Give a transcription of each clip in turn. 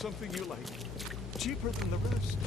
something you like. Cheaper than the rest.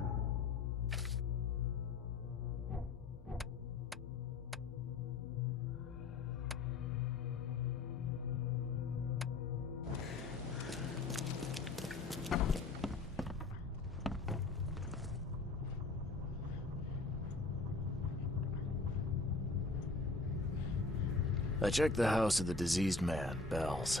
I checked the house of the diseased man, Bells.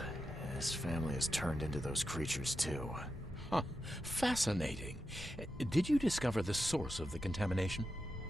His family has turned into those creatures too. Huh. Fascinating. Did you discover the source of the contamination?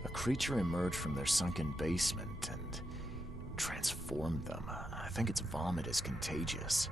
A creature emerged from their sunken basement and transformed them. I think its vomit is contagious.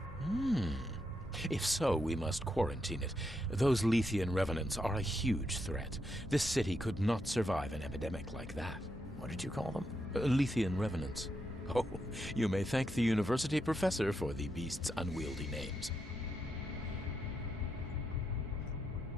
If so, we must quarantine it. Those Lethian revenants are a huge threat. This city could not survive an epidemic like that. What did you call them? Lethian revenants. Oh, you may thank the university professor for the beast's unwieldy names.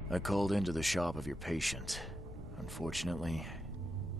I called into the shop of your patient. Unfortunately,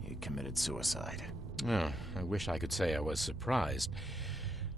he committed suicide. Oh, I wish I could say I was surprised.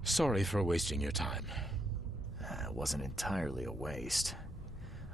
Sorry for wasting your time. It wasn't entirely a waste.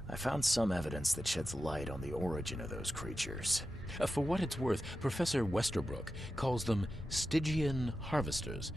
I found some evidence that sheds light on the origin of those creatures. For what it's worth, Professor Westerbrook calls them Stygian harvesters.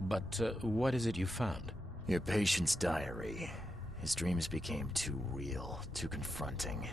But what is it you found? Your patient's diary. His dreams became too real, too confronting.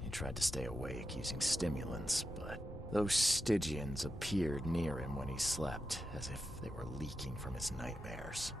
He tried to stay awake using stimulants, but those Stygians appeared near him when he slept, as if they were leaking from his nightmares.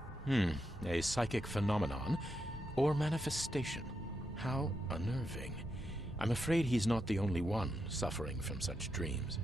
A psychic phenomenon or manifestation. How unnerving. I'm afraid he's not the only one suffering from such dreams.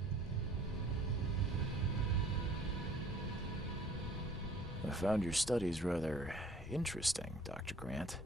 I found your studies rather interesting, Dr. Grant.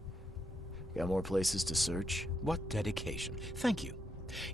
Got more places to search? What dedication. Thank you.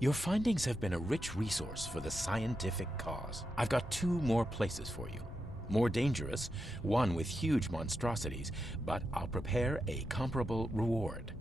Your findings have been a rich resource for the scientific cause. I've got 2 more places for you. More dangerous, one with huge monstrosities, but I'll prepare a comparable reward.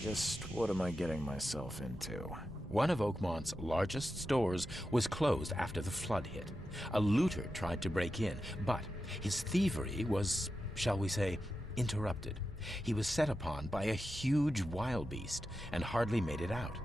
Just what am I getting myself into? One of Oakmont's largest stores was closed after the flood hit. A looter tried to break in, but his thievery was, shall we say, interrupted. He was set upon by a huge wild beast and hardly made it out.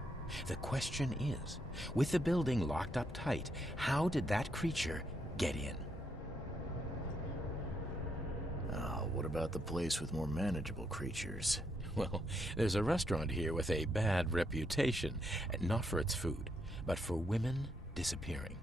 The question is, with the building locked up tight, how did that creature get in? What about the place with more manageable creatures? Well, there's a restaurant here with a bad reputation, not for its food, but for women disappearing.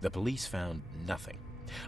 The police found nothing.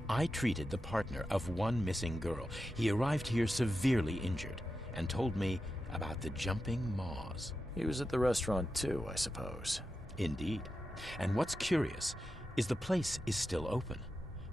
I treated the partner of one missing girl. He arrived here severely injured and told me about the jumping maws. He was at the restaurant too, I suppose. Indeed. And what's curious is the place is still open.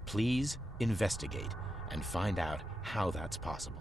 Please investigate and find out how that's possible.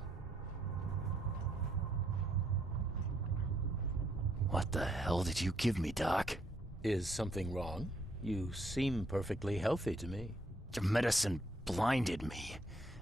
What the hell did you give me, Doc? Is something wrong? You seem perfectly healthy to me. Your medicine blinded me,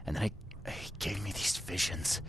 and then it gave me these visions.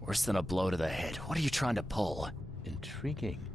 Worse than a blow to the head. What are you trying to pull? Intriguing.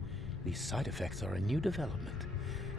These side effects are a new development.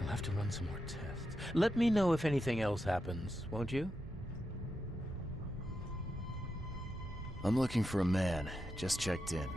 I'll have to run some more tests. Let me know if anything else happens, won't you? I'm looking for a man. Just checked in.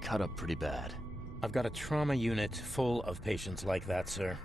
Cut up pretty bad. I've got a trauma unit full of patients like that, sir.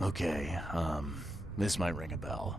Okay, this might ring a bell.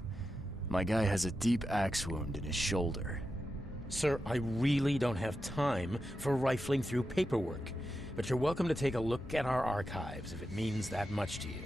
My guy has a deep axe wound in his shoulder. Sir, I really don't have time for rifling through paperwork, but you're welcome to take a look at our archives if it means that much to you.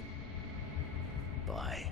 Bye.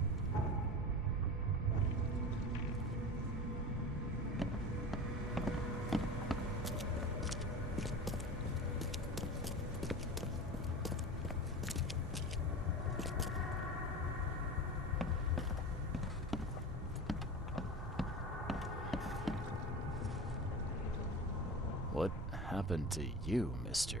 to you, Mr.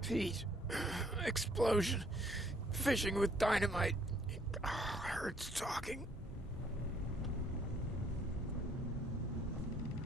Pete. Explosion. Fishing with dynamite. Hurts talking.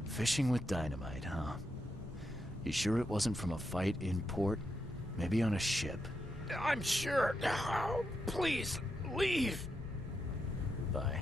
Fishing with dynamite, huh? You sure it wasn't from a fight in port? Maybe on a ship? I'm sure. Oh, please, leave. Bye.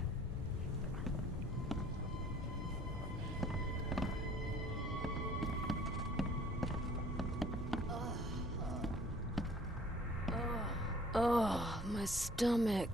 Oh, my stomach.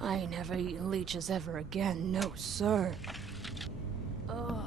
I ain't never eaten leeches ever again, no sir. Oh.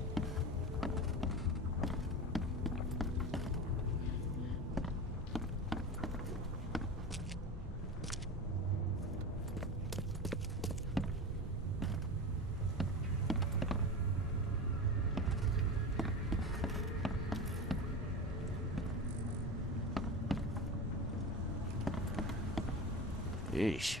Yeesh.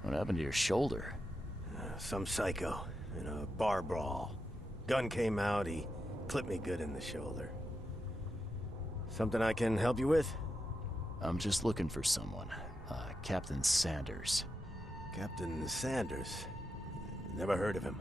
What happened to your shoulder? Some psycho in a bar brawl. Gun came out, he clipped me good in the shoulder. Something I can help you with? I'm just looking for someone. Captain Sanders. Captain Sanders? Never heard of him.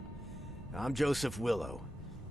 I'm Joseph Willow.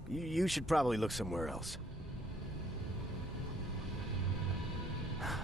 You should probably look somewhere else.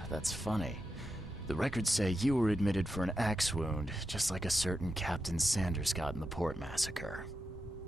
That's funny. The records say you were admitted for an axe wound, just like a certain Captain Sanders got in the port massacre.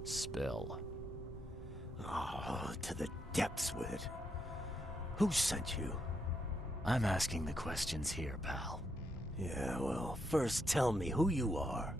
Spill. Oh, to the depths with it. Who sent you? I'm asking the questions here, pal. Yeah, well, first tell me who you are.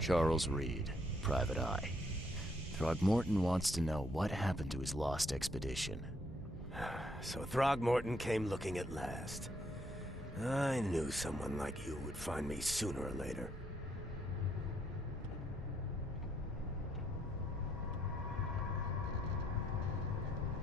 Charles Reed, Private Eye. Throgmorton wants to know what happened to his lost expedition. So Throgmorton came looking at last. I knew someone like you would find me sooner or later.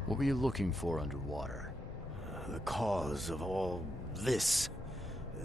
What were you looking for underwater? The cause of all this.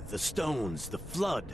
The stones, the flood,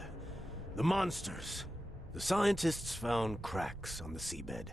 the monsters. The scientists found cracks on the seabed.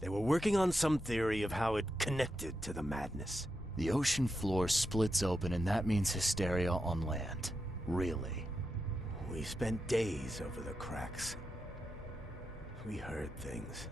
They were working on some theory of how it connected to the madness. The ocean floor splits open and that means hysteria on land. Really? We spent days over the cracks. We heard things.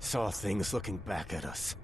Saw things looking back at us.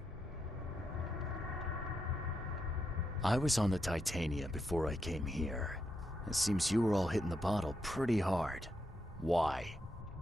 I was on the Titania before I came here. It seems you were all hitting the bottle pretty hard. Why?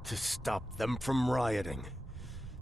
To stop them from rioting.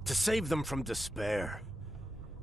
To save them from despair.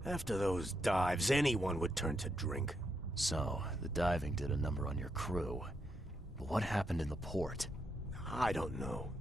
After those dives, anyone would turn to drink. So, the diving did a number on your crew. But what happened in the port? I don't know.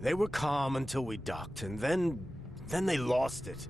They were calm until we docked, and then they lost it.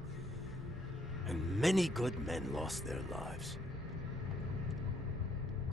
And many good men lost their lives.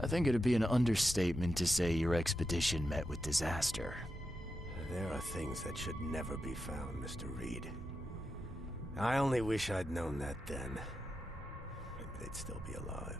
I think it'd be an understatement to say your expedition met with disaster. There are things that should never be found, Mr. Reed. I only wish I'd known that then. Maybe they'd still be alive.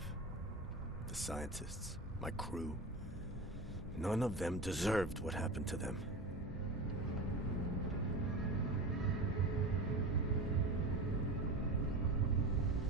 The scientists, my crew. None of them deserved what happened to them.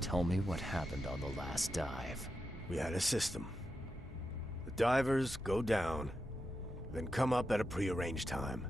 Tell me what happened on the last dive. We had a system. The divers go down, then come up at a prearranged time.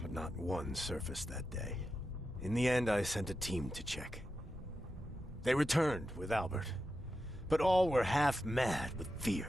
But not one surfaced that day. In the end, I sent a team to check. They returned with Albert, but all were half mad with fear.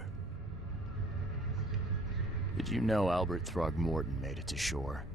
Did you know Albert Throgmorton made it to shore?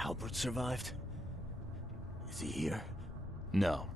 Albert survived? Is he here? No.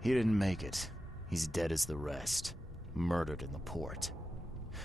He didn't make it. He's dead as the rest. Murdered in the port.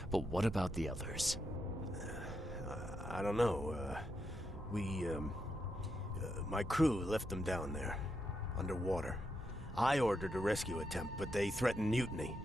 But what about the others? I don't know. My crew left them down there, underwater. I ordered a rescue attempt, but they threatened mutiny.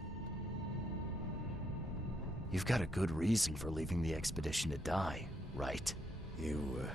You've got a good reason for leaving the expedition to die, right? You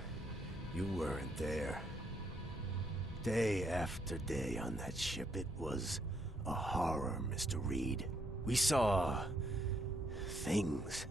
weren't there. Day after day on that ship, it was a horror, Mr. Reed. We saw things.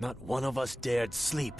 Not one of us dared sleep.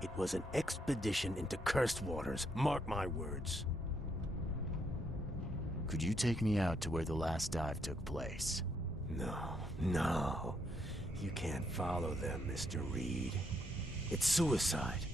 It was an expedition into cursed waters, mark my words. Could you take me out to where the last dive took place? No. You can't follow them, Mr. Reed. It's suicide.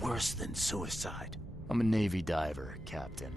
Worse than suicide. I'm a Navy diver, Captain.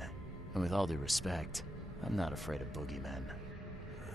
And with all due respect, I'm not afraid of boogeymen.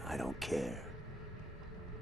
I don't care.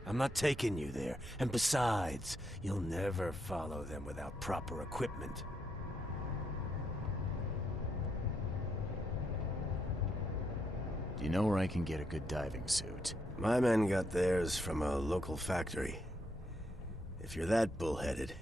I'm not taking you there. And besides, you'll never follow them without proper equipment. Do you know where I can get a good diving suit? My men got theirs from a local factory. If you're that bullheaded,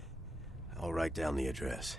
I'll write down the address.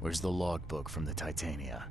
Where's the logbook from the Titania?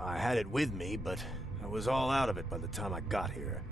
I had it with me, but I was all out of it by the time I got here.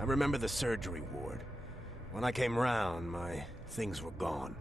I remember the surgery ward. When I came round, my things were gone.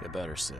Get better soon.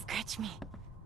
Scratch me.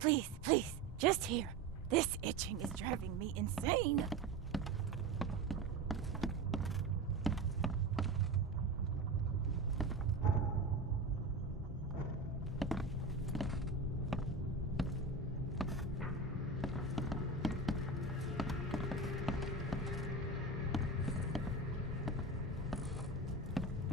Please, please. Just here. This itching is driving me insane.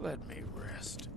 Let me rest.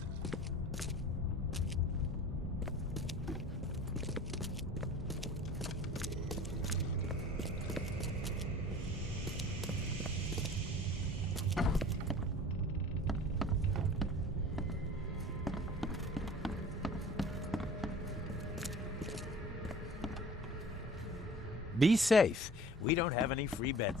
Be safe. We don't have any free beds.